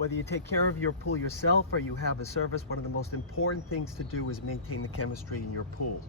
Whether you take care of your pool yourself or you have a service, one of the most important things to do is maintain the chemistry in your pool.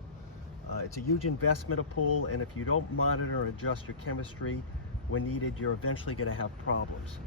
It's a huge investment, a pool, and if you don't monitor or adjust your chemistry when needed, you're eventually going to have problems.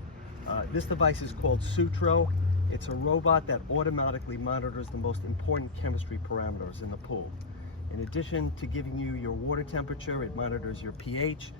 This device is called Sutro. It's a robot that automatically monitors the most important chemistry parameters in the pool. In addition to giving you your water temperature, it monitors your pH,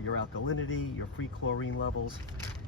your alkalinity, your free chlorine levels,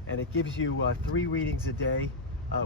and it gives you 3 readings a day,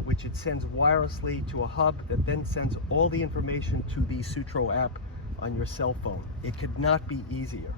which it sends wirelessly to a hub that then sends all the information to the Sutro app on your cell phone. It could not be easier.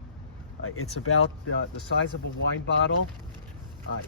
It's about the size of a wine bottle.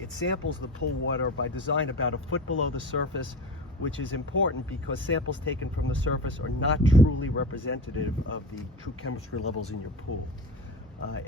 It samples the pool water by design about a foot below the surface, which is important because samples taken from the surface are not truly representative of the true chemistry levels in your pool.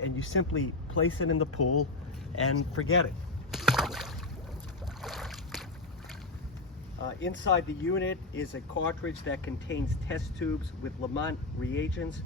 And you simply place it in the pool and forget it. Inside the unit is a cartridge that contains test tubes with Lamont reagents,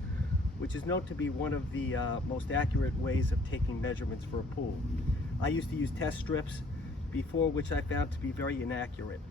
which is known to be one of the most accurate ways of taking measurements for a pool. I used to use test strips before, which I found to be very inaccurate.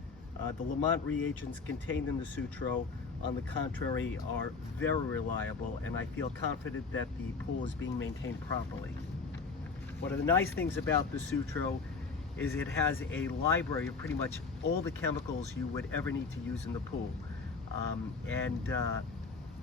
The Lamont reagents contained in the Sutro, on the contrary, are very reliable, and I feel confident that the pool is being maintained properly. One of the nice things about the Sutro is it has a library of pretty much all the chemicals you would ever need to use in the pool. In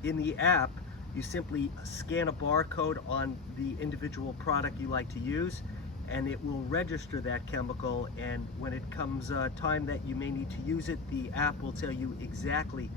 the app, you simply scan a barcode on the individual product you like to use, and it will register that chemical, and when it comes time that you may need to use it, the app will tell you exactly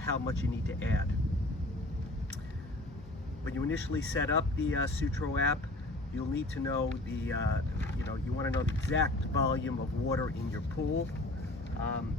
how much you need to add. When you initially set up the Sutro app, you'll need to know you want to know the exact volume of water in your pool.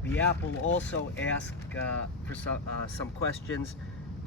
The app will also ask for some questions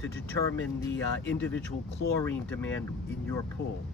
to determine the individual chlorine demand in your pool.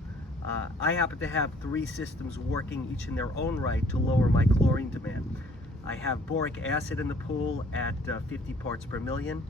I happen to have 3 systems working each in their own right to lower my chlorine demand. I have boric acid in the pool at 50 parts per million.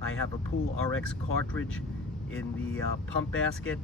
I have a Pool RX cartridge in the pump basket,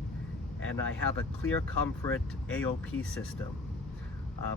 and I have a Clear Comfort AOP system.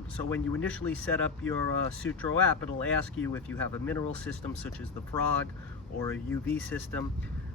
So when you initially set up your Sutro app, it'll ask you if you have a mineral system such as the Frog or a UV system.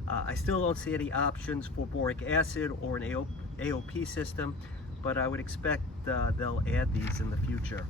I still don't see any options for boric acid or an AOP system, but I would expect they'll add these in the future.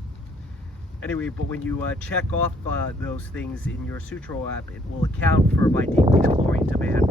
Anyway, but when you check off those things in your Sutro app, it will account for my decreased chlorine demand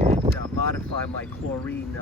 and modify my chlorine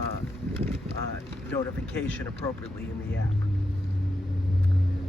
notification appropriately in the app.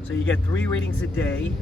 So you get 3 readings a day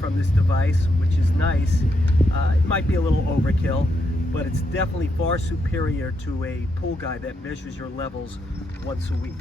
from this device, which is nice. It might be a little overkill, but it's definitely far superior to a pool guide that measures your levels once a week.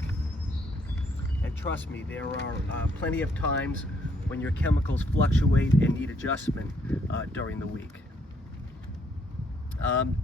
And trust me, there are plenty of times when your chemicals fluctuate and need adjustment during the week.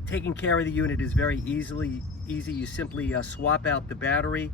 Taking care of the unit is very easy. You simply swap out the battery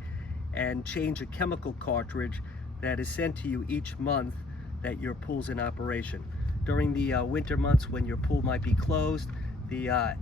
and change a chemical cartridge that is sent to you each month that your pool's in operation. During the winter months when your pool might be closed, the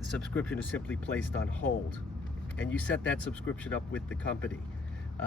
subscription is simply placed on hold, and you set that subscription up with the company.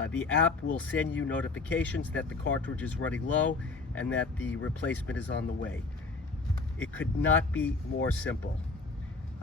The app will send you notifications that the cartridge is running low and that the replacement is on the way. It could not be more simple.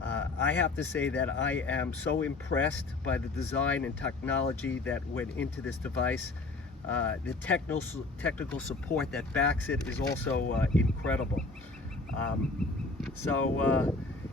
I have to say that I am so impressed by the design and technology that went into this device. The technical support that backs it is also incredible.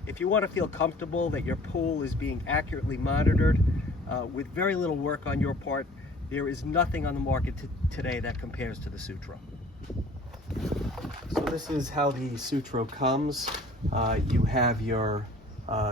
If you want to feel comfortable that your pool is being accurately monitored with very little work on your part, there is nothing on the market today that compares to the Sutro. So this is how the Sutro comes. You have your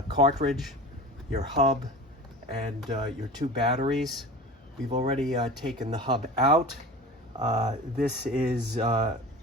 cartridge, your hub, and your 2 batteries. We've already taken the hub out. This is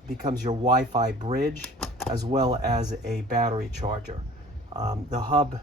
becomes your Wi-Fi bridge as well as a battery charger. The hub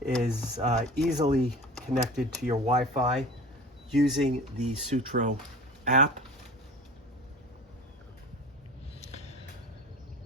is easily connected to your Wi-Fi using the Sutro app.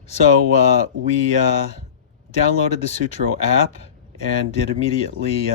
So we downloaded the Sutro app, and it immediately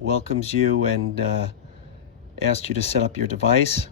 welcomes you and asks you to set up your device.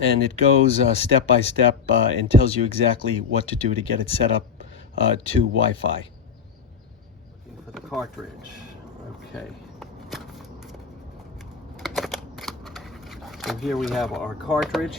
and it goes step by step and tells you exactly what to do to get it set up to Wi-Fi. Looking for the cartridge. Okay. So here we have our cartridge.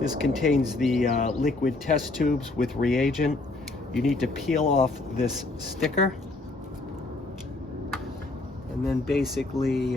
This contains the liquid test tubes with reagent. You need to peel off this sticker and then basically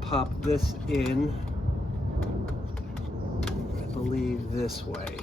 pop this in, I believe this way.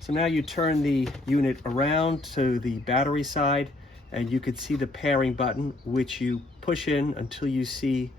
So now you turn the unit around to the battery side and you can see the pairing button, which you push in until you see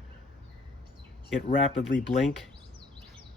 it rapidly blink.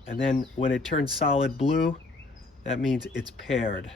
And then when it turns solid blue, that means it's paired.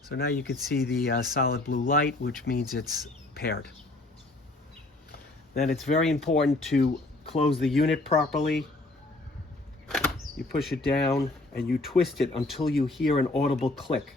So now you can see the solid blue light, which means it's paired. Then it's very important to close the unit properly. You push it down and you twist it until you hear an audible click.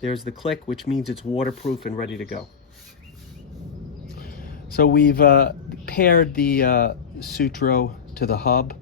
There's the click, which means it's waterproof and ready to go. So we've paired the Sutro to the hub,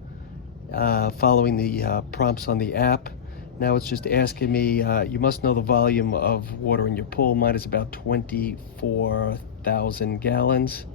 following the prompts on the app. Now it's just asking me, you must know the volume of water in your pool. Mine is about 24,000 gallons.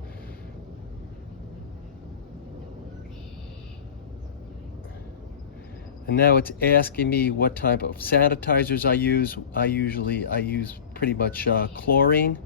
And now it's asking me what type of sanitizers I use. I use pretty much chlorine.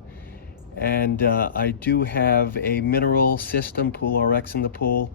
And I do have a mineral system, Pool RX in the pool.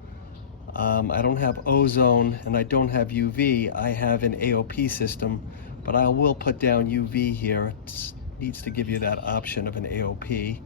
I don't have ozone and I don't have UV. I have an AOP system, but I will put down UV here. It needs to give you that option of an AOP.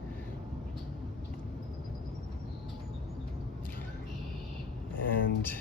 And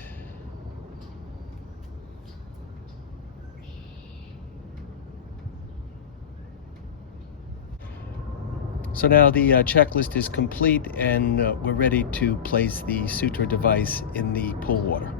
so now the checklist is complete and we're ready to place the Sutro device in the pool water.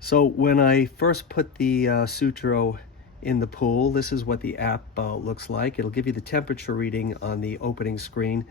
So when I first put the Sutro in the pool, this is what the app looks like. It'll give you the temperature reading on the opening screen.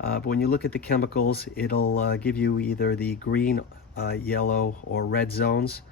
But when you look at the chemicals, it'll give you either the green, yellow, or red zones.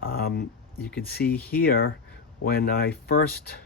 You can see here when I first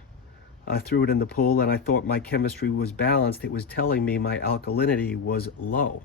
threw it in the pool and I thought my chemistry was balanced, it was telling me my alkalinity was low.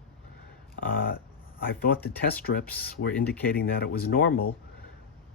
I thought the test strips were indicating that it was normal,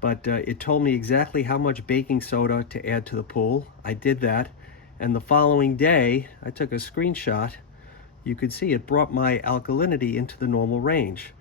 but it told me exactly how much baking soda to add to the pool. I did that, and the following day, I took a screenshot. You could see it brought my alkalinity into the normal range.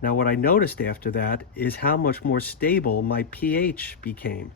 Now what I noticed after that is how much more stable my pH became.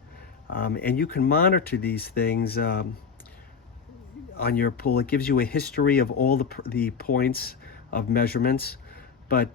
And you can monitor these things on your pool. It gives you a history of all the points of measurements, but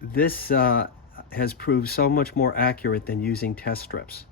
this has proved so much more accurate than using test strips.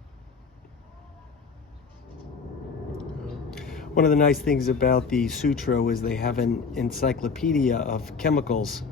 One of the nice things about the Sutro is they have an encyclopedia of chemicals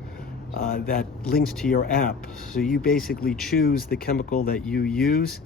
that links to your app. So you basically choose the chemical that you use,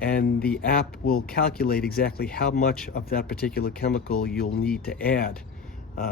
and the app will calculate exactly how much of that particular chemical you'll need to add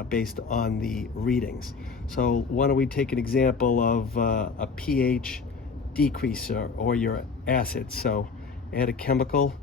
based on the readings. So why don't we take an example of a pH decreaser or your acid. So add a chemical.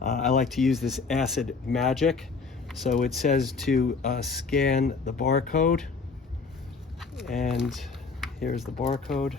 I like to use this Acid Magic. So it says to scan the barcode, and here's the barcode.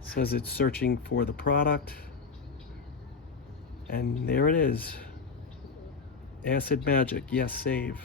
Says it's searching for the product, and there it is. Acid Magic, yes, save.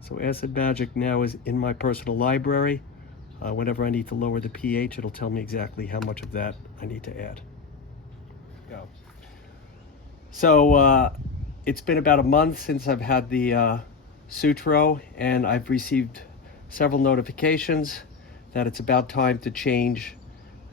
So Acid Magic now is in my personal library. Whenever I need to lower the pH, it'll tell me exactly how much of that I need to add. Go. So it's been about a month since I've had the Sutro, and I've received several notifications that it's about time to change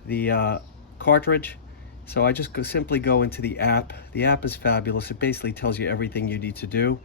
the cartridge. So I just simply go into the app. The app is fabulous. It basically tells you everything you need to do.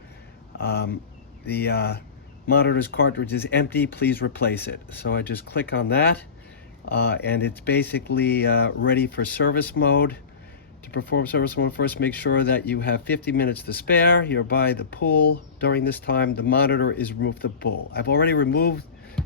The monitor's cartridge is empty, please replace it. So I just click on that, and it's basically ready for service mode. To perform service mode, first make sure that you have 50 minutes to spare. You're by the pool. During this time, the monitor is removed from the pool. I've already removed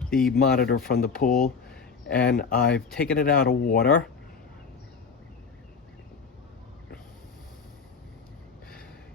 the monitor from the pool, and I've taken it out of water.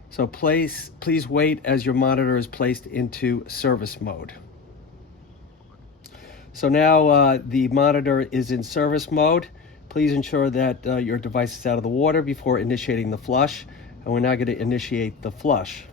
So please wait as your monitor is placed into service mode. So now the monitor is in service mode. Please ensure that your device is out of the water before initiating the flush. And we're now going to initiate the flush.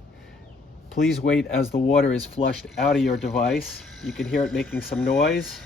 Please wait as the water is flushed out of your device. You can hear it making some noise.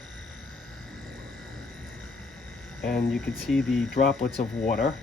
And you can see the droplets of water.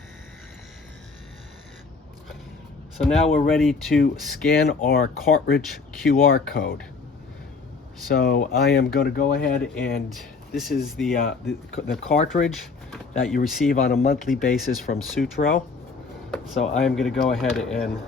So now we're ready to scan our cartridge QR code. So I am going to go ahead, and this is the cartridge that you receive on a monthly basis from Sutro. So I am going to go ahead and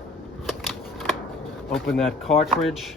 open that cartridge,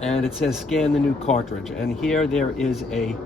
and it says scan the new cartridge. And here there is a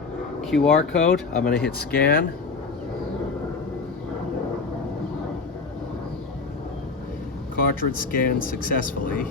QR code. I'm going to hit scan. Cartridge scanned successfully.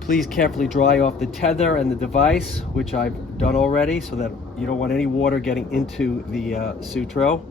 Please carefully dry off the tether and the device, which I've done already, so that you don't want any water getting into the Sutro.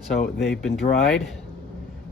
So they've been dried.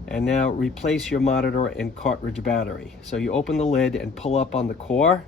And now replace your monitor and cartridge battery. So you open the lid and pull up on the core,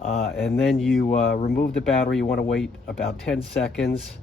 and then you remove the battery. You want to wait about 10 seconds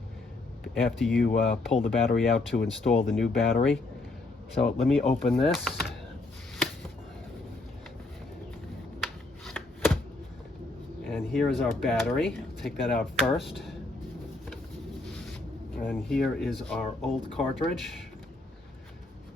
after you pull the battery out to install the new battery. So let me open this. And here is our battery. Take that out first. And here is our old cartridge,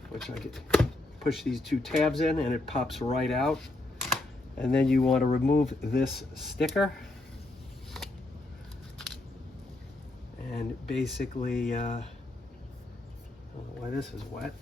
which I can push these two tabs in and it pops right out. And then you want to remove this sticker. And basically, I don't know why this is wet.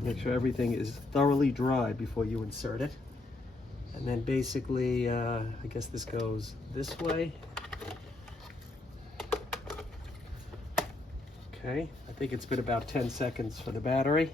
Make sure everything is thoroughly dry before you insert it. And then basically, I guess this goes this way. Okay, I think it's been about 10 seconds for the battery.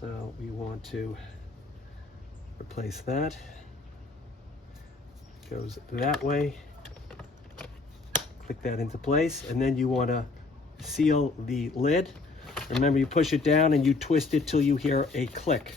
So we want to replace that. Goes that way. Click that into place, and then you want to seal the lid. Remember, you push it down and you twist it till you hear a click.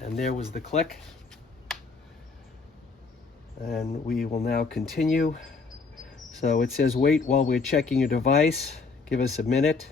And there was the click. And we will now continue. So it says wait while we're checking your device. Give us a minute.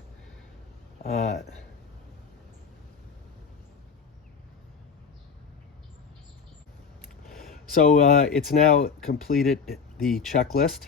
So it's now completed the checklist.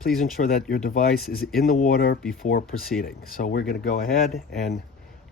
Please ensure that your device is in the water before proceeding. So we're going to go ahead and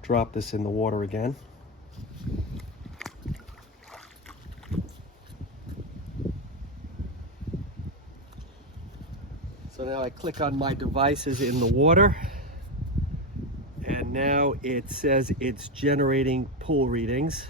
drop this in the water again. So now I click on my devices in the water, and now it says it's generating pool readings.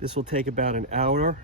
This will take about an hour.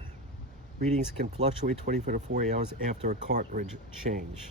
Readings can fluctuate 24 to 48 hours after a cartridge change.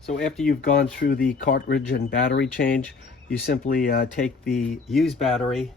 So after you've gone through the cartridge and battery change, you simply take the used battery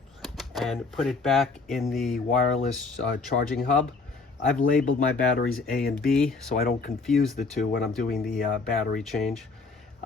and put it back in the wireless charging hub. I've labeled my batteries A and B so I don't confuse the two when I'm doing the battery change.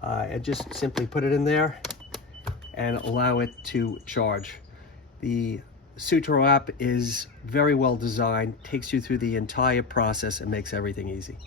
And just simply put it in there and allow it to charge. The Sutro app is very well designed, takes you through the entire process and makes everything easy.